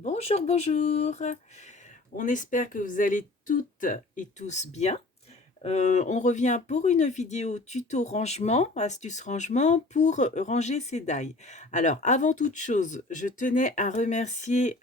Bonjour, bonjour. On espère que vous allez toutes et tous bien. On revient pour une vidéo tuto rangement, astuce rangement pour ranger ses dalles. Alors, avant toute chose, je tenais à remercier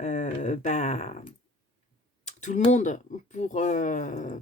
bah, tout le monde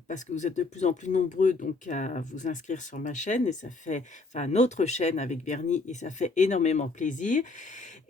parce que vous êtes de plus en plus nombreux donc à vous inscrire sur ma chaîne et ça fait, enfin notre chaîne avec Bernie et ça fait énormément plaisir.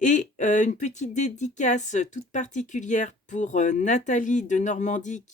Et une petite dédicace toute particulière pour, Nathalie de Normandie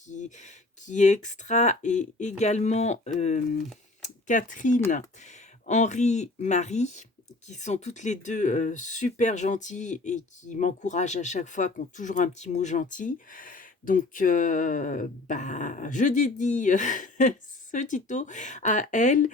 qui est extra et également, Catherine, Henri, Marie, qui sont toutes les 2 super gentilles et qui m'encouragent à chaque fois, qui ont toujours un petit mot gentil. Donc bah, je dédie ce tuto à elles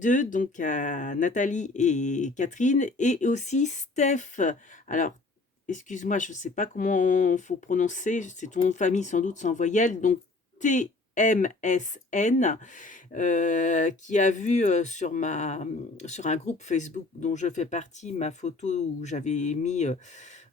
2, donc à Nathalie et Catherine et aussi Steph. Alors, excuse-moi, je ne sais pas comment il faut prononcer, c'est ton nom de famille sans doute sans voyelle, donc TMSN, qui a vu, sur un groupe Facebook dont je fais partie, ma photo où j'avais mis,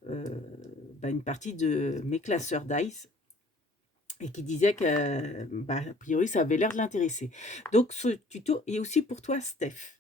bah, une partie de mes classeurs d'ice et qui disait que, bah, a priori, ça avait l'air de l'intéresser. Donc ce tuto est aussi pour toi, Steph.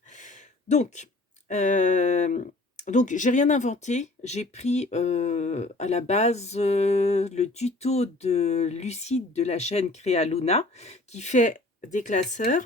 Donc, hem, donc j'ai rien inventé. J'ai pris, à la base, le tuto de Lucie de la chaîne Créa Luna qui fait des classeurs.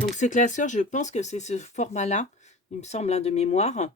Donc ces classeurs, je pense que c'est ce format-là, il me semble, hein, de mémoire.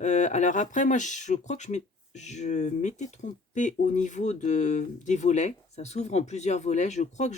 Alors après, moi, je crois que je m'étais trompée au niveau des volets. Ça s'ouvre en plusieurs volets. Je crois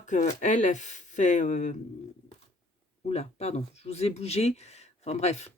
qu'elle, elle fait... oula, pardon, je vous ai bougé. Enfin bref,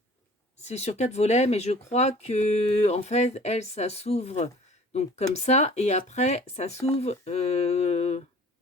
c'est sur 4 volets, mais je crois que en fait, elle, ça s'ouvre donc comme ça. Et après, ça s'ouvre...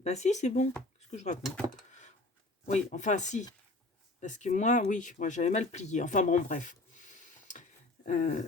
bah si, c'est bon. Qu'est-ce que je raconte? Oui, enfin si. Parce que moi, oui, moi j'avais mal plié. Enfin bon, bref. Euh,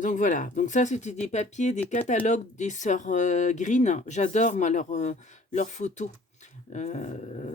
donc voilà, donc ça c'était des papiers, des catalogues des sœurs Green. J'adore moi leurs photos.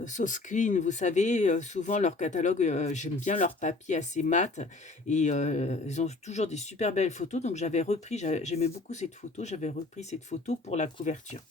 Sauce Green, vous savez, souvent leur catalogue, j'aime bien leurs papiers assez mat et ils ont toujours des super belles photos. Donc j'aimais beaucoup cette photo, j'avais repris cette photo pour la couverture.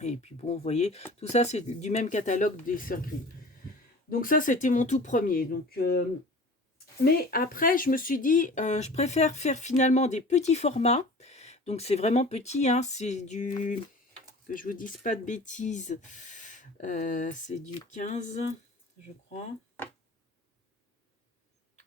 Et puis bon, vous voyez, tout ça c'est du même catalogue des sœurs Green. Donc ça c'était mon tout premier. Donc mais après, je me suis dit, je préfère faire finalement des petits formats. Donc c'est vraiment petit, hein, c'est du, que je vous dise pas de bêtises, c'est du 15, je crois.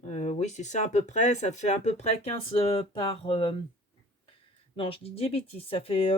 Oui, c'est ça à peu près, ça fait à peu près 15 par... non, je dis des bêtises, ça fait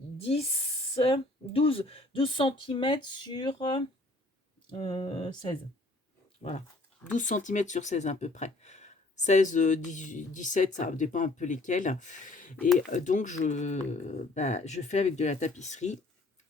10, 12, 12 cm sur 16. Voilà, 12 cm sur 16 à peu près. 16, 17, ça dépend un peu lesquels. Et donc, bah, je fais avec de la tapisserie.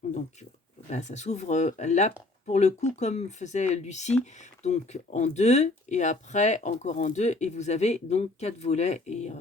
Donc, bah, ça s'ouvre là, pour le coup, comme faisait Lucie, donc en deux, et après encore en deux. Et vous avez donc 4 volets et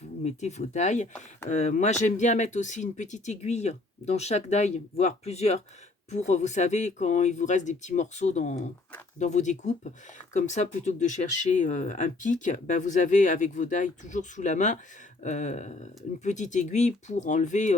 vous mettez vos dailles. Moi, j'aime bien mettre aussi une petite aiguille dans chaque daille, voire plusieurs, pour, vous savez, quand il vous reste des petits morceaux dans vos découpes. Comme ça, plutôt que de chercher un pic, bah, vous avez avec vos dailles toujours sous la main euh, une petite aiguille pour enlever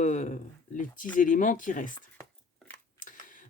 les petits éléments qui restent.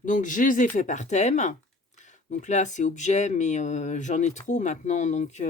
Donc, je les ai fait par thème. Donc là, c'est objet, mais j'en ai trop maintenant. Donc,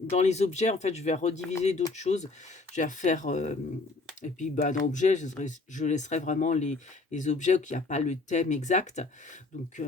dans les objets, en fait, je vais rediviser d'autres choses. Je vais faire... et puis, bah, dans objet, je laisserai vraiment les objets où il n'y a pas le thème exact. Donc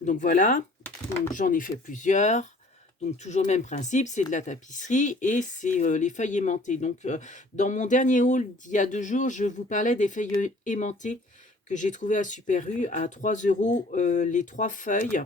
voilà. Donc, j'en ai fait plusieurs. Donc, toujours le même principe, c'est de la tapisserie et c'est les feuilles aimantées. Donc, dans mon dernier haul d'il y a 2 jours, je vous parlais des feuilles aimantées que j'ai trouvé à Super U à 3 € les 3 feuilles.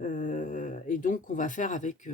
Et donc, on va faire avec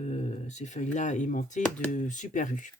ces feuilles-là aimantées de Super U.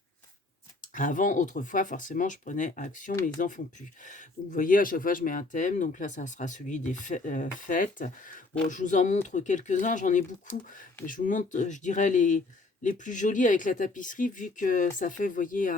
Avant, autrefois, forcément, je prenais Action, mais ils n'en font plus. Donc, vous voyez, à chaque fois, je mets un thème. Donc là, ça sera celui des fêtes. Bon, je vous en montre quelques-uns, j'en ai beaucoup. Mais je vous montre, je dirais, les plus jolis avec la tapisserie, vu que ça fait, vous voyez,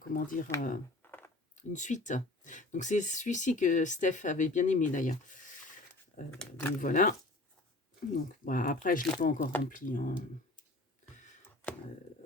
comment dire, une suite. Donc, c'est celui-ci que Steph avait bien aimé, d'ailleurs. Donc, voilà. Donc, voilà. Après, je ne l'ai pas encore rempli, hein.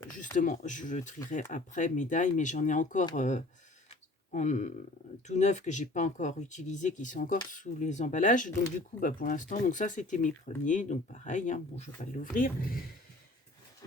justement, je trierai après médailles, mais j'en ai encore en tout neuf que j'ai pas encore utilisé, qui sont encore sous les emballages. Donc du coup, bah, pour l'instant, donc ça c'était mes premiers, donc pareil, hein, bon, je vais pas l'ouvrir.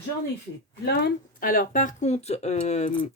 J'en ai fait plein. Alors par contre,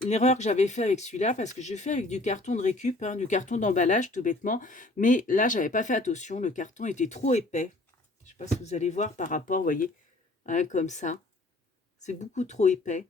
l'erreur que j'avais fait avec celui-là, parce que je fais avec du carton de récup, hein, du carton d'emballage tout bêtement, mais là j'avais pas fait attention, le carton était trop épais. Je sais pas si vous allez voir par rapport, vous voyez, hein, comme ça, c'est beaucoup trop épais.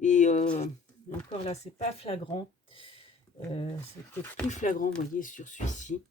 Et encore là, c'est pas flagrant. C'est peut-être plus flagrant, vous voyez, sur celui-ci.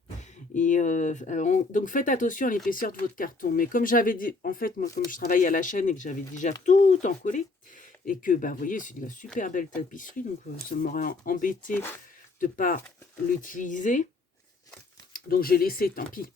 Et donc faites attention à l'épaisseur de votre carton. Mais comme j'avais dit, en fait, moi, comme je travaille à la chaîne et que j'avais déjà tout encollé, et que, bah, vous voyez, c'est de la super belle tapisserie, donc ça m'aurait embêté de ne pas l'utiliser. Donc j'ai laissé, tant pis.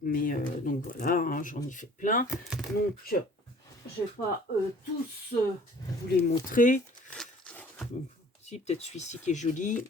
Mais donc voilà, hein, j'en ai fait plein. Donc je ne vais pas tous vous les montrer. Donc, si, peut-être celui-ci qui est joli.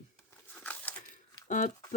Hop.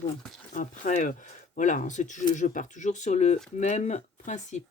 Bon, après, voilà, hein, je pars toujours sur le même principe.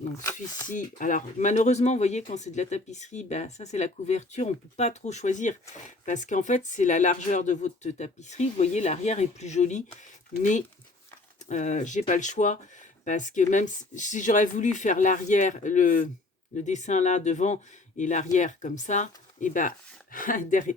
Donc celui-ci, alors malheureusement, vous voyez, quand c'est de la tapisserie, bah, ça c'est la couverture, on ne peut pas trop choisir. Parce qu'en fait, c'est la largeur de votre tapisserie. Vous voyez, l'arrière est plus joli, mais j'ai pas le choix. Parce que même si j'aurais voulu faire l'arrière, le dessin là devant et l'arrière comme ça, et bah, derrière,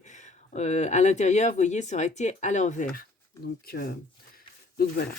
à l'intérieur, vous voyez, ça aurait été à l'envers. Donc voilà.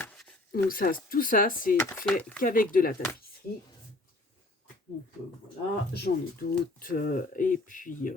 Donc ça, tout ça, c'est fait qu'avec de la tapisserie. Donc voilà, j'en ai d'autres. Et puis,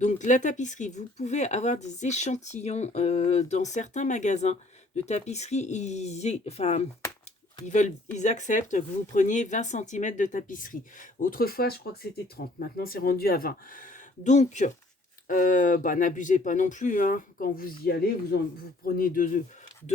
donc la tapisserie, vous pouvez avoir des échantillons dans certains magasins de tapisserie. Ils acceptent que vous preniez 20 cm de tapisserie. Autrefois, je crois que c'était 30. Maintenant, c'est rendu à 20. Donc, bah, n'abusez pas non plus, hein. Quand vous y allez, vous prenez deux,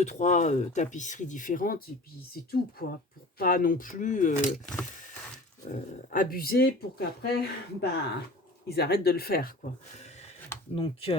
trois tapisseries différentes et puis c'est tout, quoi. Pour pas non plus abuser, pour qu'après, bah, ils arrêtent de le faire, quoi. Donc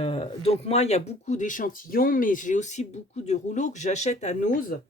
moi, il y a beaucoup d'échantillons, mais j'ai aussi beaucoup de rouleaux que j'achète à Nose.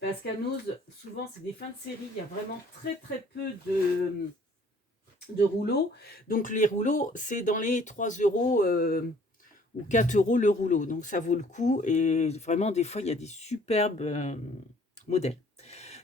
Parce qu'à Nose, souvent, c'est des fins de série. Il y a vraiment très, très peu de rouleaux. Donc les rouleaux, c'est dans les 3 euros ou 4 euros le rouleau. Donc ça vaut le coup. Et vraiment, des fois, il y a des superbes modèles.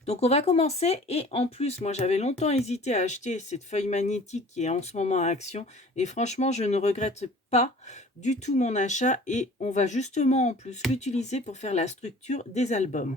Donc on va commencer. Et en plus, moi, j'avais longtemps hésité à acheter cette feuille magnétique qui est en ce moment à Action. Et franchement, je ne regrette pas du tout mon achat. Et on va justement en plus l'utiliser pour faire la structure des albums.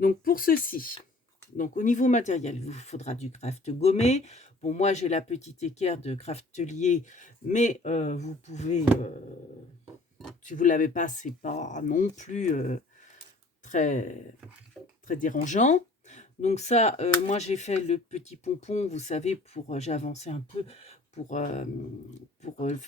Donc pour ceci, donc au niveau matériel, il vous faudra du craft gommé. Bon, moi j'ai la petite équerre de Craftelier, mais vous pouvez, si vous ne l'avez pas, c'est pas non plus très, très dérangeant. Donc ça, moi j'ai fait le petit pompon, vous savez, j'ai avancé un peu pour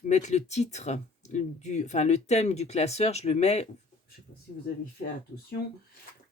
mettre le titre, le thème du classeur, je le mets, je ne sais pas si vous avez fait attention,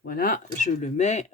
voilà, je le mets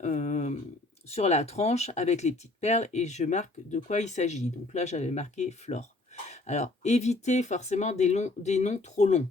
sur la tranche avec les petites perles et je marque de quoi il s'agit. Donc là, j'avais marqué Flore. Alors, évitez forcément des noms trop longs.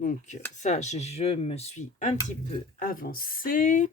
Donc ça, je me suis un petit peu avancée.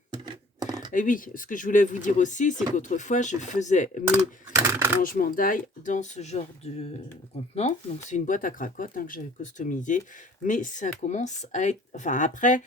Et oui, ce que je voulais vous dire aussi, c'est qu'autrefois, je faisais mes rangements d'ail dans ce genre de contenant. Donc c'est une boîte à cracottes que j'avais customisée. Mais ça commence à être... Enfin, après...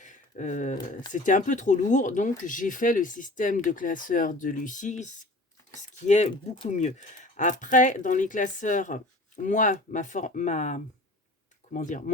c'était un peu trop lourd, donc j'ai fait le système de classeur de Lucie, ce qui est beaucoup mieux. Après, dans les classeurs, moi, mon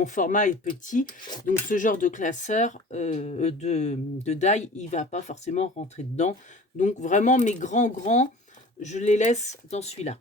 format est petit, donc ce genre de classeur de die, il ne va pas forcément rentrer dedans. Donc vraiment, mes grands, je les laisse dans celui-là.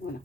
Voilà.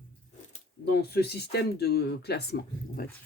Dans ce système de classement, on va dire.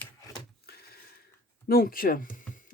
Donc,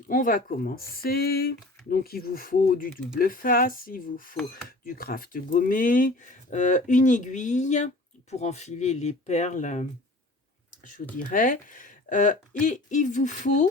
on va commencer. Donc, il vous faut du double face, il vous faut du craft gommé, une aiguille pour enfiler les perles, je vous dirais. Et il vous faut,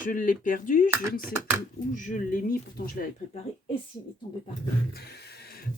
je l'ai perdu, je ne sais plus où je l'ai mis, pourtant je l'avais préparé, et s'il est tombé par terre.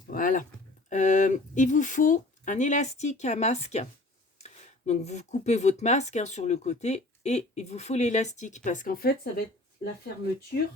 Voilà. Il vous faut un élastique à masque. Donc, vous coupez votre masque sur le côté et il vous faut l'élastique parce qu'en fait, ça va être la fermeture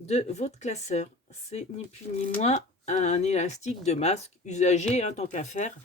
de votre classeur. c'est ni plus ni moins un élastique de masque usagé, hein, tant qu'à faire.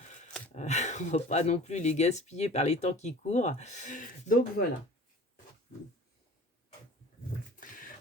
On ne va pas non plus les gaspiller par les temps qui courent. Donc voilà.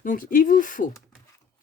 Donc il vous faut,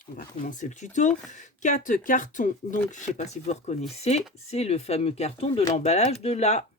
on va commencer le tuto, 4 cartons. Donc je ne sais pas si vous reconnaissez, c'est le fameux carton de l'emballage de la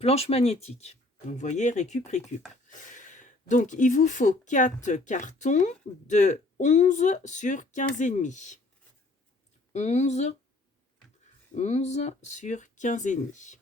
planche magnétique. Donc vous voyez, récup. Donc il vous faut 4 cartons de 11 sur 15,5. 11 sur 15,5.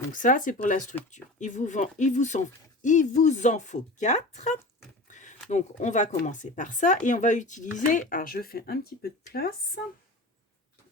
Donc ça, c'est pour la structure. Il vous en faut 4. Donc on va commencer par ça et on va utiliser, alors je fais un petit peu de place.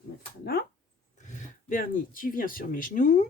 On va mettre là. Bernie, tu viens sur mes genoux.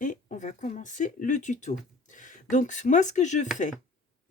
Et on va commencer le tuto. Donc moi, ce que je fais,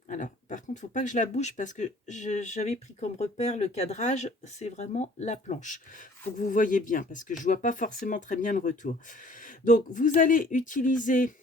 alors par contre, il ne faut pas que je la bouge parce que j'avais pris comme repère le cadrage, c'est vraiment la planche. Donc vous voyez bien parce que je ne vois pas forcément très bien le retour. Donc vous allez utiliser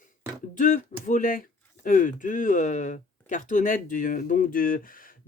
deux volets, deux cartonnettes de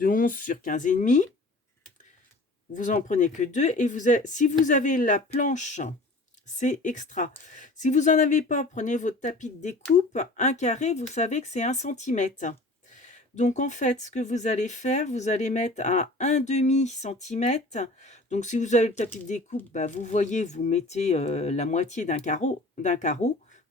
11 sur 15,5. Vous en prenez que 2 et si vous avez la planche, c'est extra. Si vous n'en avez pas, prenez votre tapis de découpe. Un carré, vous savez que c'est 1 cm. Donc en fait, ce que vous allez faire, vous allez mettre à 1,5 cm. Donc si vous avez le tapis de découpe, bah, vous voyez, vous mettez la moitié d'un carreau.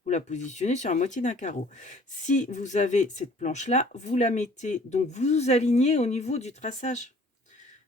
Vous la positionnez sur la moitié d'un carreau. Si vous avez cette planche-là, vous la mettez, donc vous alignez au niveau du traçage.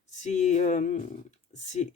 C'est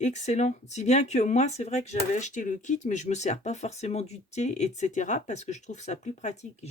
excellent. Si bien que moi, c'est vrai que j'avais acheté le kit, mais je ne me sers pas forcément du thé, etc. parce que je trouve ça plus pratique.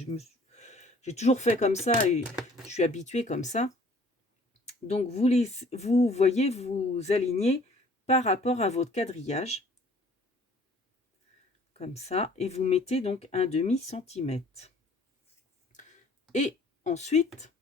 J'ai toujours fait comme ça et je suis habituée comme ça. Donc, vous voyez, vous alignez par rapport à votre quadrillage. Comme ça. Et vous mettez donc 1,5 cm. Et ensuite,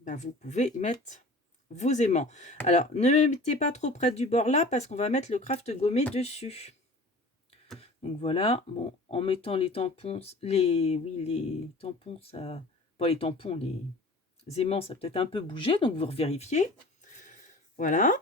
ben, vous pouvez mettre vos aimants. Alors, ne mettez pas trop près du bord là parce qu'on va mettre le craft gommé dessus. Donc voilà, bon, en mettant les tampons, les tampons, ça, pas les tampons, les aimants, ça peut-être un peu bougé, donc vous revérifiez. Voilà.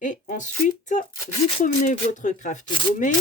Et ensuite, vous prenez votre craft gommé.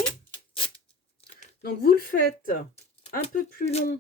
Donc vous le faites un peu plus long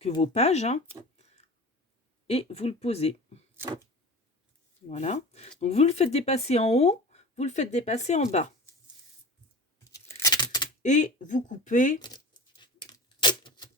que vos pages, hein, et vous le posez. Voilà. Donc vous le faites dépasser en haut, vous le faites dépasser en bas. Et vous coupez,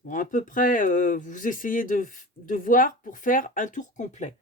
bon, à peu près, vous essayez de voir pour faire un tour complet.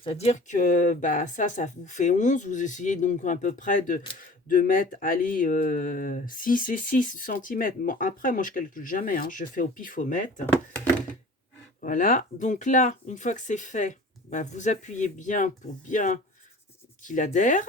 C'est-à-dire que bah, ça vous fait 11. Vous essayez donc à peu près de mettre, allez, 6 et 6 cm. Bon, après, moi, je calcule jamais, hein, je fais au pifomètre. Voilà. Donc là, une fois que c'est fait, bah, vous appuyez bien pour bien qu'il adhère.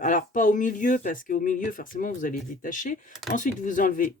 Alors, pas au milieu, parce qu'au milieu, forcément, vous allez détacher. Ensuite, vous enlevez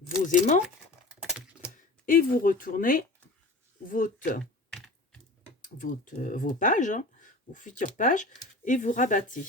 vos aimants et vous retournez vos pages, hein, vos futures pages, et vous rabattez.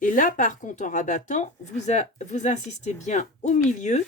Et là, par contre, en rabattant, vous insistez bien au milieu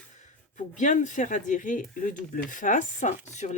pour bien faire adhérer le double face sur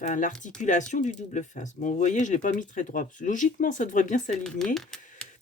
l'articulation du double face. Bon, vous voyez, je ne l'ai pas mis très droit. Logiquement, ça devrait bien s'aligner.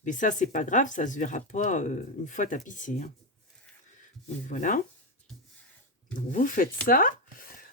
Mais ça, c'est pas grave, ça se verra pas une fois tapissé. Hein. Donc voilà. Donc, vous faites ça.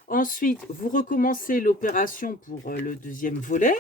Ensuite, vous recommencez l'opération pour le deuxième volet.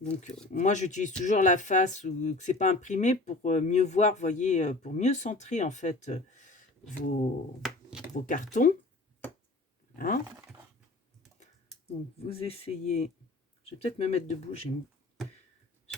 Donc moi, j'utilise toujours la face où c'est pas imprimé pour mieux voir, vous voyez, pour mieux centrer en fait vos cartons. Hein. Donc vous essayez. Je vais peut-être me mettre debout. J'aime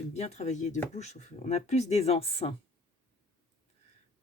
bien travailler debout, sauf on a plus d'aisance.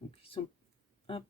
Donc ils sont, hop.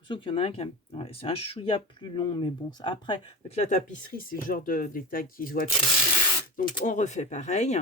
Sauf qu'il y en a un qui ouais, c'est un chouïa plus long, mais bon, après, avec la tapisserie, c'est le genre de détail qui se voit plus. Donc, on refait pareil.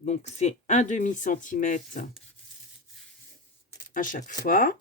Donc, c'est 1,5 cm à chaque fois.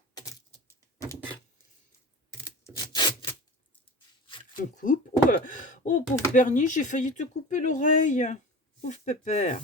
On coupe. Oh, pauvre Bernie, j'ai failli te couper l'oreille. Pauvre pépère.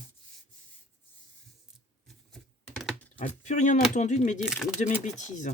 Je n'ai plus rien entendu de mes bêtises.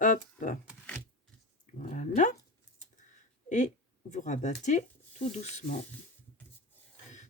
Hop. Voilà. Et vous rabattez tout doucement.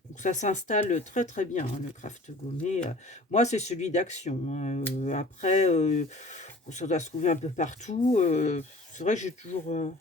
Donc ça s'installe très très bien, hein, le craft gommé. Moi, c'est celui d'Action, hein. Après, ça doit se trouver un peu partout. C'est vrai que j'ai toujours...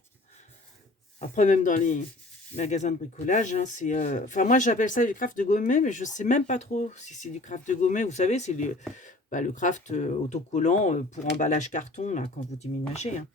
Après, même dans les magasins de bricolage, hein, c'est... Enfin, moi, j'appelle ça du craft de gommé, mais je sais même pas trop si c'est du craft de gommé. Vous savez, c'est le craft autocollant pour emballage carton, là, quand vous déménagez, hein.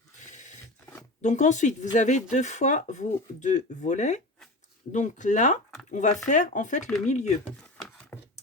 Donc ensuite, vous avez 2 fois vos 2 volets. Donc là, on va faire en fait le milieu,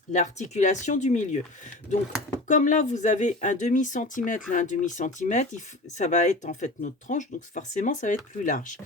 l'articulation du milieu. Donc comme là, vous avez un demi-centimètre, là un demi-centimètre, ça va être en fait notre tranche, donc forcément, ça va être plus large.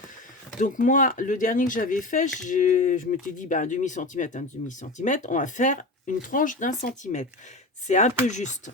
Donc moi, le dernier que j'avais fait, je m'étais dit, un demi-centimètre, on va faire une tranche d'1 centimètre. C'est un peu juste.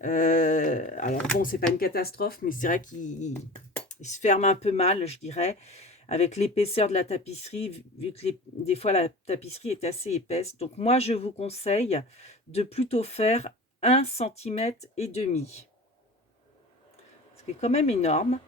Alors bon, c'est pas une catastrophe, mais c'est vrai qu'il se ferme un peu mal, je dirais, avec l'épaisseur de la tapisserie, vu que des fois la tapisserie est assez épaisse. Donc moi, je vous conseille de plutôt faire 1,5 cm, ce qui est quand même énorme.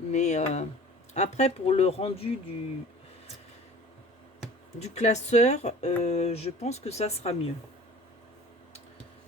Mais après, pour le rendu du classeur, je pense que ça sera mieux.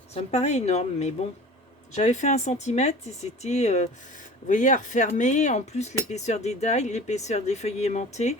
Ça me paraît énorme, mais bon. J'avais fait 1 centimètre et c'était, vous voyez, à refermer. En plus, l'épaisseur des dailles, l'épaisseur des feuilles aimantées.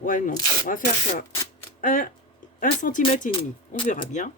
Ouais, non, on va faire ça. 1,5 centimètre. On verra bien.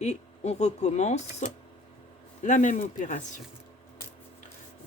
Et on recommence la même opération.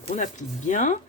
Donc, on applique bien.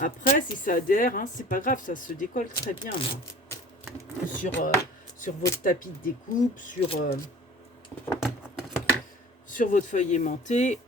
Après, si ça adhère, hein, c'est pas grave, ça se décolle très bien là. Sur votre tapis de découpe, sur votre feuille aimantée,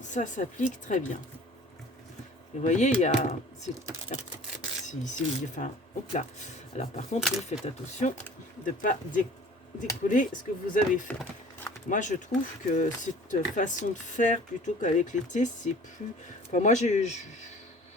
ça s'applique très bien. Et vous voyez, il y a... enfin, hop là. Alors par contre, faites attention de ne pas décoller ce que vous avez fait. Moi, je trouve que cette façon de faire, plutôt qu'avec l'été, c'est plus... Enfin, moi, je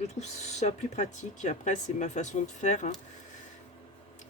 trouve ça plus pratique. Après, c'est ma façon de faire, hein.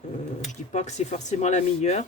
Je dis pas que c'est forcément la meilleure.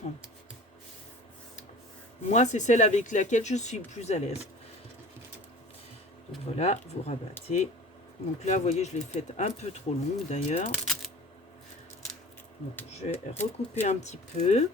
Moi, c'est celle avec laquelle je suis le plus à l'aise. Donc voilà, vous rabattez. Donc là, vous voyez, je l'ai faite un peu trop longue d'ailleurs. Je vais recouper un petit peu.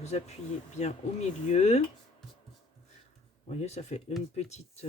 Vous appuyez bien au milieu. Vous voyez, ça fait une petite...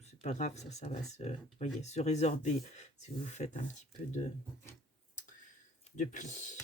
c'est pas grave, ça va se résorber si vous faites un petit peu de pli.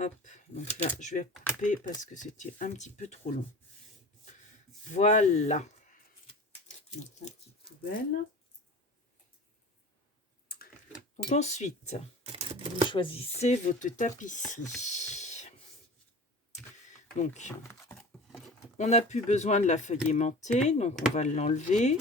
Hop, donc là, je vais couper parce que c'était un petit peu trop long. Voilà. Donc, la petite poubelle. Donc ensuite, vous choisissez votre tapisserie. Donc, on n'a plus besoin de la feuille aimantée, donc on va l'enlever.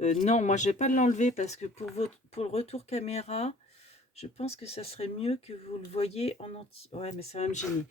Non, moi je vais pas l'enlever parce que pour le retour caméra, je pense que ça serait mieux que vous le voyez en entier. Ouais, mais ça va me gêner.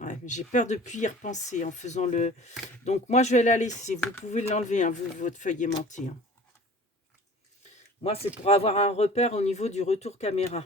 Ouais, j'ai peur de plus y repenser en faisant le... Donc moi je vais la laisser. Vous pouvez l'enlever, hein, votre feuille aimantée, hein. Moi, c'est pour avoir un repère au niveau du retour caméra.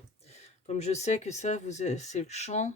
Comme je sais que ça, c'est le champ.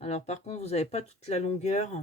Alors, par contre, vous n'avez pas toute la longueur.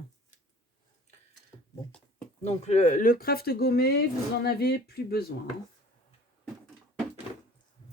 Bon. Donc, le craft gommé, vous n'en avez plus besoin, hein.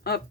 Hop.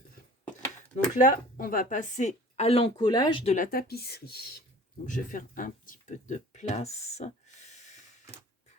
Donc là, on va passer à l'encollage de la tapisserie. Donc, je vais faire un petit peu de place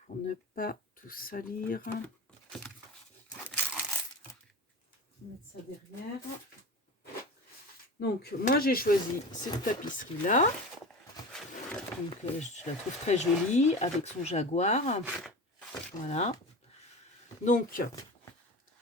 pour ne pas tout salir. Mettre ça derrière. Donc moi j'ai choisi cette tapisserie là. Donc je la trouve très jolie avec son jaguar. Voilà. Donc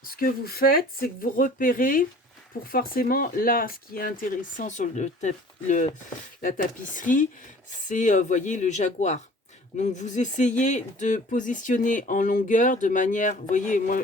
ce que vous faites, c'est que vous repérez pour forcément là, ce qui est intéressant sur la tapisserie, c'est voyez le jaguar. Donc vous essayez de positionner en longueur de manière, vous voyez, moi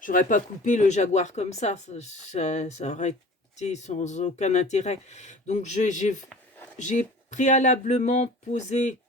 j'aurais pas coupé le jaguar comme ça aurait été sans aucun intérêt. Donc j'ai préalablement posé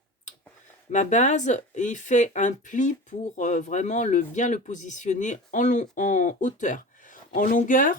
ma base et fait un pli pour vraiment bien le positionner en hauteur. En longueur,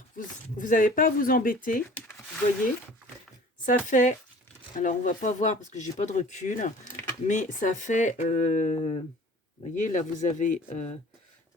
vous n'avez pas à vous embêter, vous voyez, ça fait, alors on va pas voir parce que j'ai pas de recul, mais ça fait Vous voyez, là, vous avez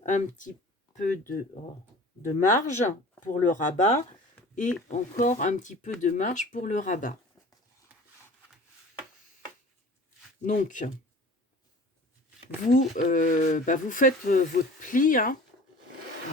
un petit peu de marge pour le rabat et encore un petit peu de marge pour le rabat. Donc, vous, vous faites votre pli, hein,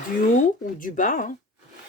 du haut ou du bas, hein,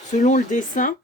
selon le dessin.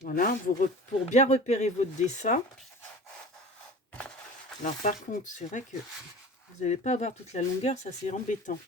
Voilà, pour bien repérer votre dessin. Alors par contre, c'est vrai que vous n'allez pas avoir toute la longueur, ça c'est embêtant.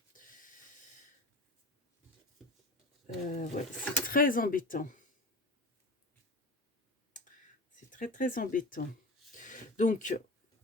Ouais, c'est très embêtant. C'est très très embêtant. Donc,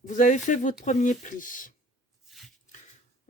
vous avez fait votre premier pli.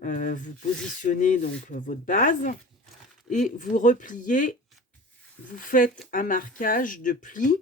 Vous positionnez donc votre base et vous repliez. Vous faites un marquage de pli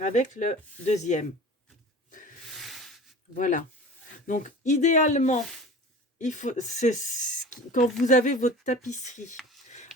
avec le deuxième. Voilà. Donc, idéalement, quand vous avez votre tapisserie.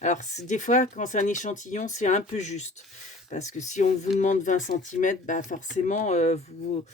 Alors, des fois, quand c'est un échantillon, c'est un peu juste. Parce que si on vous demande 20 cm, forcément, vous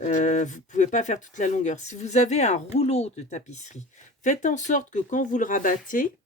ne pouvez pas faire toute la longueur. Si vous avez un rouleau de tapisserie, faites en sorte que quand vous le rabattez,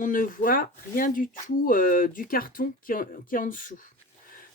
on ne voit rien du tout du carton qui est en dessous.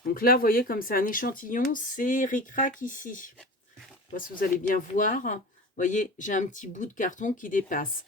Donc là, vous voyez, comme c'est un échantillon, c'est ric-rac ici. Je ne sais pas si vous allez bien voir. Vous voyez, j'ai un petit bout de carton qui dépasse.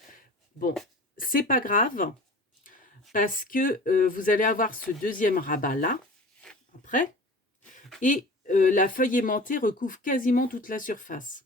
Bon, c'est pas grave parce que vous allez avoir ce deuxième rabat là, après, et la feuille aimantée recouvre quasiment toute la surface.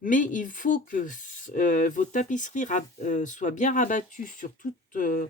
Mais il faut que votre tapisserie soit bien rabattue sur toute, je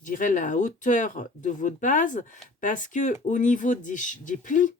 dirais, la hauteur de votre base, parce que au niveau des plis,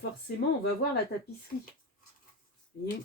forcément, on va voir la tapisserie. Vous voyez,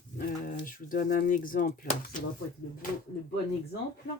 je vous donne un exemple. Ça ne va pas être le bon exemple. Je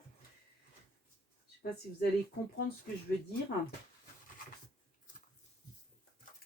ne sais pas si vous allez comprendre ce que je veux dire.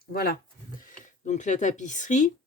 Voilà. Donc la tapisserie,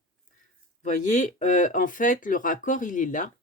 vous voyez, en fait, le raccord, il est là.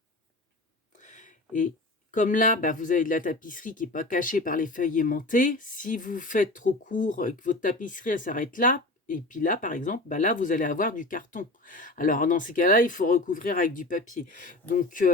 Et comme là, vous avez de la tapisserie qui n'est pas cachée par les feuilles aimantées. Si vous faites trop court, que votre tapisserie elle s'arrête là, et puis là, par exemple, là, vous allez avoir du carton. Alors, dans ces cas-là, il faut recouvrir avec du papier. Donc,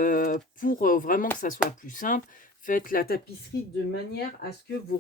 pour vraiment que ça soit plus simple, faites la tapisserie de manière à ce que vous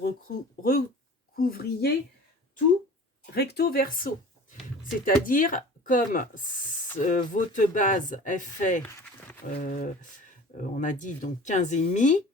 recouvriez tout recto verso. C'est-à-dire, comme votre base est fait, on a dit donc 15,5,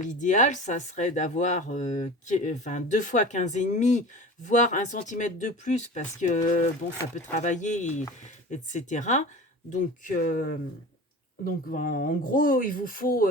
l'idéal, ça serait d'avoir 2 fois 15,5, voire 1 cm de plus, parce que bon, ça peut travailler, etc. Donc, en gros, il vous faut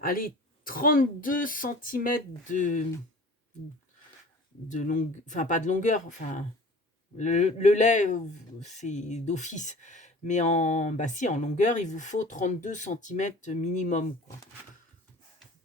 aller 32 cm de longueur, enfin pas de longueur, enfin le lait, c'est d'office. Mais en longueur, il vous faut 32 cm minimum, quoi.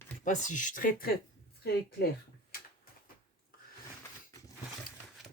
Je ne sais pas si je suis très, très, très claire.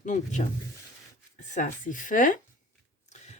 Donc, ça, c'est fait.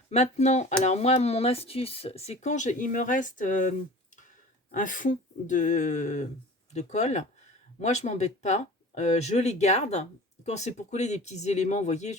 Maintenant, alors moi, mon astuce, c'est quand il me reste un fond de colle, moi, je ne m'embête pas. Je les garde. Quand c'est pour coller des petits éléments, vous voyez,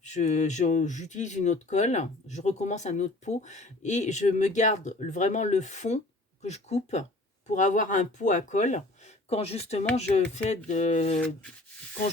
j'utilise une autre colle, je recommence un autre pot et je me garde vraiment le fond que je coupe pour avoir un pot à colle quand justement quand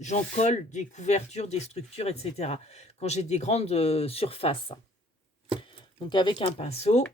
j'en colle des couvertures, des structures, etc. Quand j'ai des grandes surfaces. Donc avec un pinceau,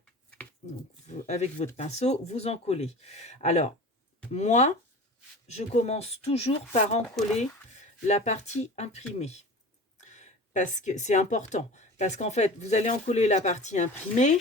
avec votre pinceau, vous en collez. Alors, moi, je commence toujours par encoller la partie imprimée. Parce que c'est important. Parce qu'en fait, vous allez encoller la partie imprimée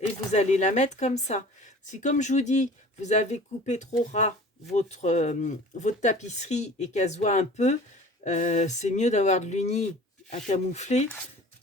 et vous allez la mettre comme ça. Si, comme je vous dis, vous avez coupé trop ras votre tapisserie et qu'elle se voit un peu, c'est mieux d'avoir de l'uni à camoufler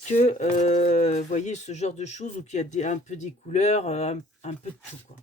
que, vous voyez, ce genre de choses où il y a un peu des couleurs, un peu de tout, quoi.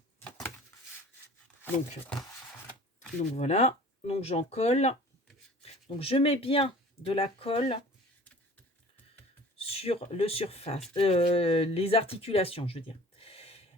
Donc voilà, donc j'en colle. Donc je mets bien de la colle sur le surface, les articulations, je veux dire.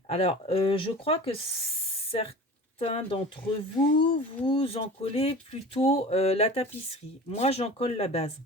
Alors, je crois que certains d'entre vous, vous en collez plutôt la tapisserie. Moi, j'en colle la base.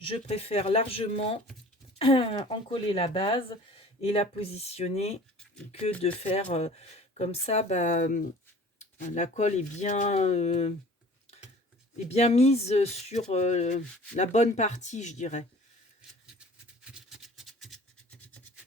Je préfère largement en coller la base et la positionner que de faire comme ça. La colle est bien mise sur la bonne partie, je dirais.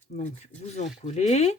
Donc, vous en collez.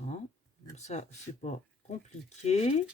Hein. Ça, c'est pas compliqué.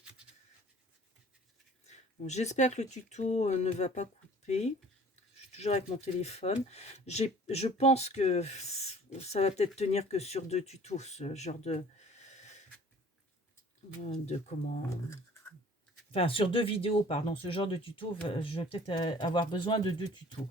J'espère que le tuto ne va pas couper. Je suis toujours avec mon téléphone. Je pense que ça va peut-être tenir que sur 2 tutos, ce genre de comment... Enfin, sur 2 vidéos, pardon. Ce genre de tuto, je vais peut-être avoir besoin de 2 tutos.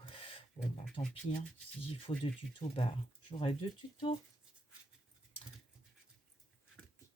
Bon, bah, tant pis. Hein. S'il faut 2 tutos, bah, j'aurai 2 tutos.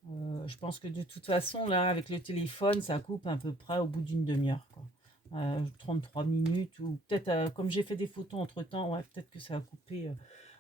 Je pense que de toute façon, là, avec le téléphone, ça coupe à peu près au bout d'une demi-heure, quoi. 33 minutes, ou peut-être, comme j'ai fait des photos entre-temps, ouais, peut-être que ça a coupé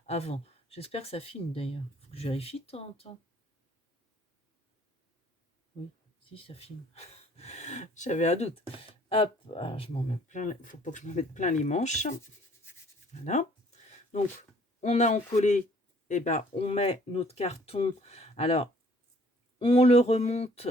avant. J'espère que ça filme, d'ailleurs. Faut que je vérifie de temps en temps. Oui, si, ça filme. J'avais un doute. Hop, je m'en mets plein, il faut pas que je m'en mette plein les manches. Voilà. Donc, on a encollé, et ben, on met notre carton. Alors, on le remonte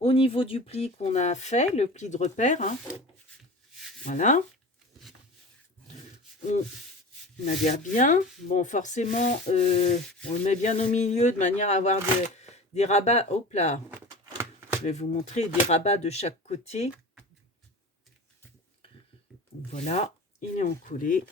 au niveau du pli qu'on a fait, le pli de repère. Hein. Voilà. On adhère bien. Bon, forcément, on le met bien au milieu de manière à avoir des rabats. Hop là. Je vais vous montrer des rabats de chaque côté. Donc voilà, il est encollé.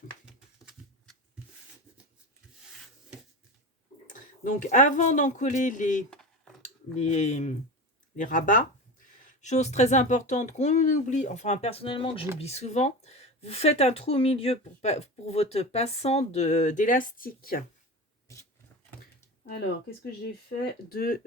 Donc, avant d'encoller les rabats, chose très importante qu'on oublie, enfin personnellement que j'oublie souvent, vous faites un trou au milieu pour votre passant d'élastique. Alors, qu'est-ce que j'ai fait de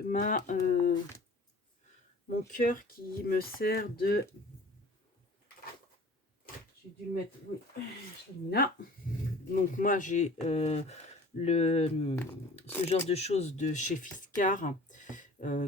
mon cœur qui me sert de... J'ai dû le mettre... Oui, je l'ai mis là. Donc, moi, j'ai ce genre de choses de chez Fiskars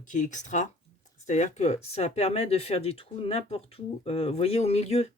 qui est extra. C'est-à-dire que ça permet de faire des trous n'importe où, vous voyez, au milieu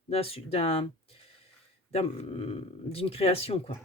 d'une création, quoi.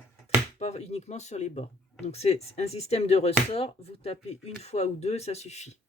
Pas uniquement sur les bords. Donc, c'est un système de ressort. Vous tapez une fois ou deux, ça suffit.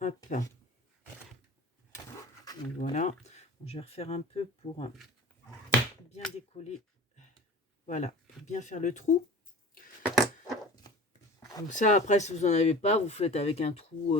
Hop. Donc, voilà. Je vais refaire un peu pour bien décoller. Voilà, pour bien faire le trou. Donc ça, après, si vous n'en avez pas, vous faites avec un trou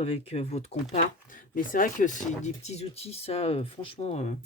avec votre compas. Mais c'est vrai que c'est des petits outils, ça, franchement,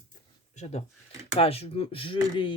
j'adore. Enfin, je les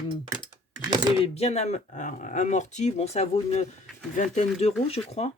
ai bien amortis. Bon, ça vaut une vingtaine d'euros, je crois.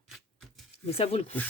Mais ça vaut le coup.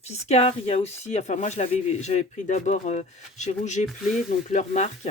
Fiskars, il y a aussi... Enfin, moi, j'avais pris d'abord chez Rouge et Play, donc leur marque.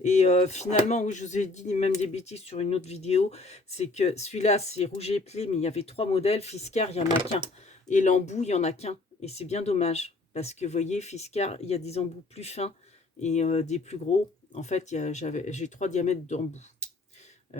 Et finalement, oui, je vous ai dit même des bêtises sur une autre vidéo, c'est que celui-là, c'est Rouge et Play, mais il y avait 3 modèles. Fiskars, il n'y en a qu'un. Et l'embout, il n'y en a qu'un. Et c'est bien dommage. Parce que, vous voyez, Fiskars, il y a des embouts plus fins et des plus gros. En fait, j'ai 3 diamètres d'embout.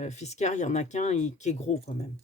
Fiskars, il n'y en a qu'un qui est gros quand même.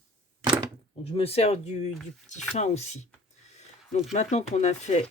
Donc, je me sers du petit fin aussi. Donc, maintenant qu'on a fait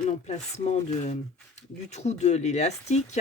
l'emplacement du trou de l'élastique,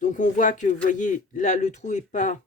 donc on voit que, vous voyez, là, le trou n'est pas,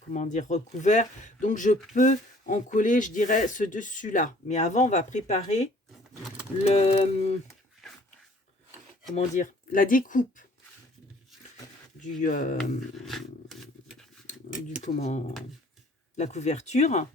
comment dire, recouvert. Donc, je peux en coller, je dirais, ce dessus-là. Mais avant, on va préparer comment dire, la découpe la couverture.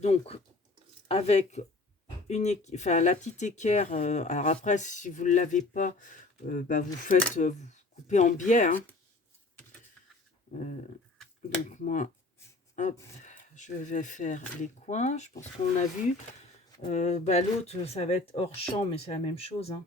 Donc, avec la petite équerre, alors après, si vous ne l'avez pas, vous coupez en biais. Hein. Donc, moi, hop, je vais faire les coins. Je pense qu'on a vu. L'autre, ça va être hors champ, mais c'est la même chose. Hein.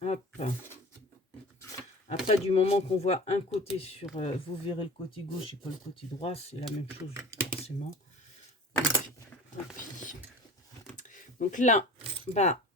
Hop. Après, du moment qu'on voit un côté vous verrez le côté gauche et pas le côté droit, c'est la même chose, forcément. Donc là,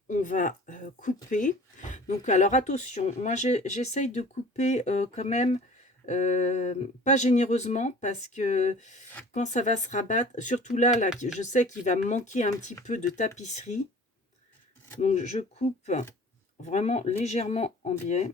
on va couper. Donc, alors attention, moi j'essaye de couper quand même, pas généreusement, parce que quand ça va se rabattre, surtout là, je sais qu'il va me manquer un petit peu de tapisserie. Donc, je coupe vraiment légèrement en biais.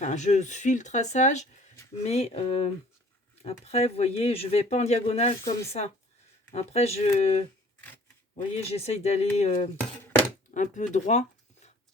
enfin, je suis le traçage, mais après, vous voyez, je vais pas en diagonale comme ça. Après, vous voyez, j'essaye d'aller un peu droit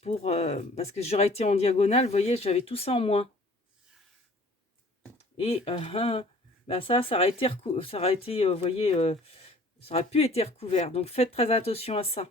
pour parce que j'aurais été en diagonale, vous voyez, j'avais tout ça en moins. Et bah ça aurait été, vous voyez, ça aurait pu être recouvert. Donc faites très attention à ça.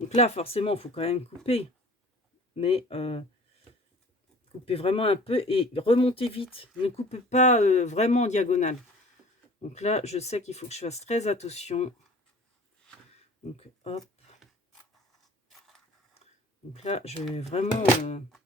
Donc là, forcément, il faut quand même couper, mais coupez vraiment un peu et remontez vite. Ne coupez pas vraiment en diagonale. Donc là, je sais qu'il faut que je fasse très attention. Donc hop. Donc là, je vais vraiment,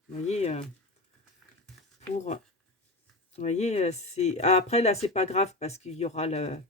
vous voyez, pour, vous voyez, c'est après là, c'est pas grave parce qu'il y aura la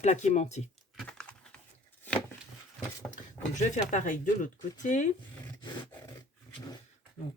plaque aimantée. Donc je vais faire pareil de l'autre côté. Donc,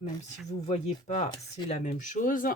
même si vous ne voyez pas, c'est la même chose.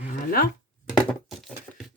Voilà.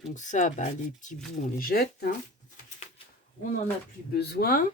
Donc ça, bah, les petits bouts, on les jette. Hein. On n'en a plus besoin.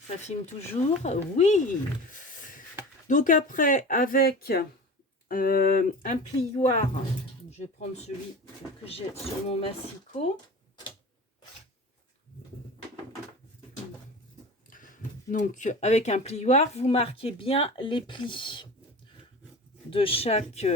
Ça filme toujours. Oui. Donc après, avec un plioir, je vais prendre celui que j'ai sur mon massicot. Donc avec un plioir, vous marquez bien les plis de chaque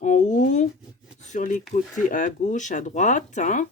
en haut, sur les côtés, à gauche, à droite, hein,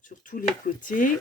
sur tous les côtés.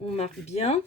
On marque bien.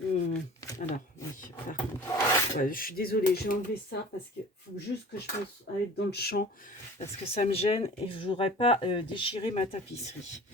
Alors, oui, par contre, je suis désolée, j'ai enlevé ça parce qu'il faut juste que je pense à être dans le champ parce que ça me gêne et je ne voudrais pas déchirer ma tapisserie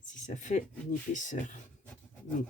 si ça fait une épaisseur. Donc,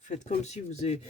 faites comme si vous avez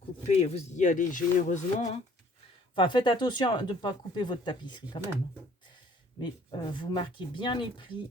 coupé, vous y allez généreusement. Hein. Enfin, faites attention de ne pas couper votre tapisserie quand même. Mais vous marquez bien les plis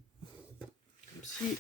comme si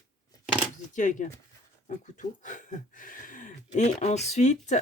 vous étiez avec un couteau. Et ensuite,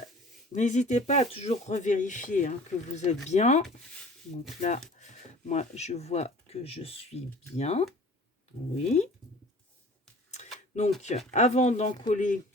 n'hésitez pas à toujours revérifier hein, que vous êtes bien. Donc là, moi, je vois que je suis bien. Oui. Donc, avant d'en coller,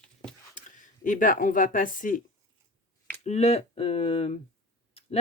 eh ben, on va passer la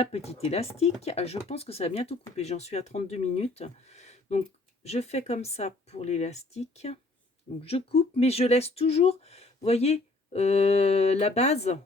petite élastique. Je pense que ça va bientôt couper. J'en suis à 32 minutes. Donc, je fais comme ça pour l'élastique. Donc, je coupe, mais je laisse toujours, vous voyez, la base.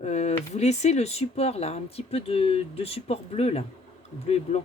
Vous laissez le support là, un petit peu de support bleu là, bleu et blanc.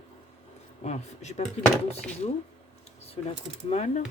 Voilà, j'ai pas pris les bons ciseaux, cela coupe mal.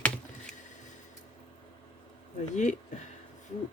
Vous voyez, vous